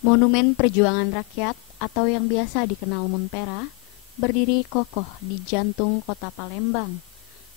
Monumen Perjuangan Rakyat atau yang biasa dikenal Monpera berdiri kokoh di jantung kota Palembang,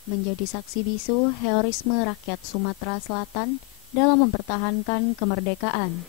menjadi saksi bisu heroisme rakyat Sumatera Selatan dalam mempertahankan kemerdekaan.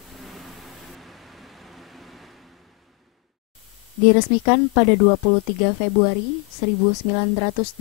Diresmikan pada 23 Februari 1988,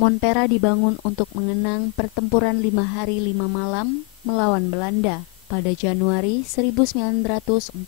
Monpera dibangun untuk mengenang pertempuran 5 hari 5 malam melawan Belanda pada Januari 1947.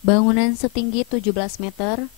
Bangunan setinggi 17 meter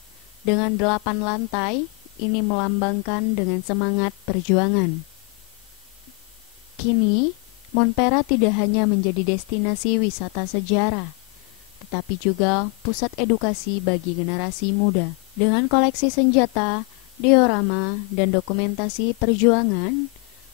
dengan 8 lantai ini melambangkan dengan semangat perjuangan. Kini, Monpera tidak hanya menjadi destinasi wisata sejarah, tetapi juga pusat edukasi bagi generasi muda. Dengan koleksi senjata, diorama, dan dokumentasi perjuangan,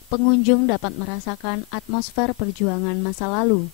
pengunjung dapat merasakan atmosfer perjuangan masa lalu.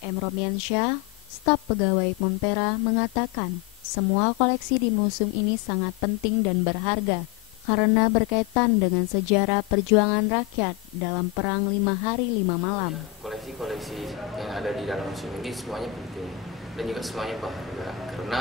M. Romiansyah, staf pegawai Monpera, mengatakan semua koleksi di museum ini sangat penting dan berharga karena berkaitan dengan sejarah perjuangan rakyat dalam Perang 5 Hari 5 Malam. Koleksi-koleksi yang ada di dalam museum ini semuanya penting dan juga semuanya berharga karena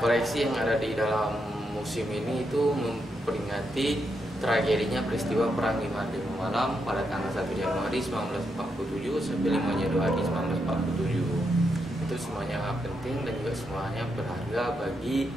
koleksi yang ada di dalam museum ini itu memperingati tragedinya peristiwa Perang 5 Hari 5 Malam pada tanggal 1 Januari 1947 sampai 5 Januari 1947. Itu semuanya penting dan juga semuanya berharga bagi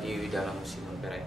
di dalam museum Monpera.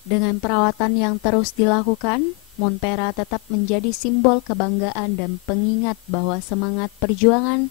Dengan perawatan yang terus dilakukan, Monpera tetap menjadi simbol kebanggaan dan pengingat bahwa semangat perjuangan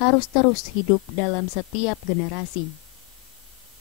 harus terus hidup dalam setiap generasi.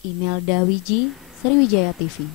Imelda Wiji, Sriwijaya TV.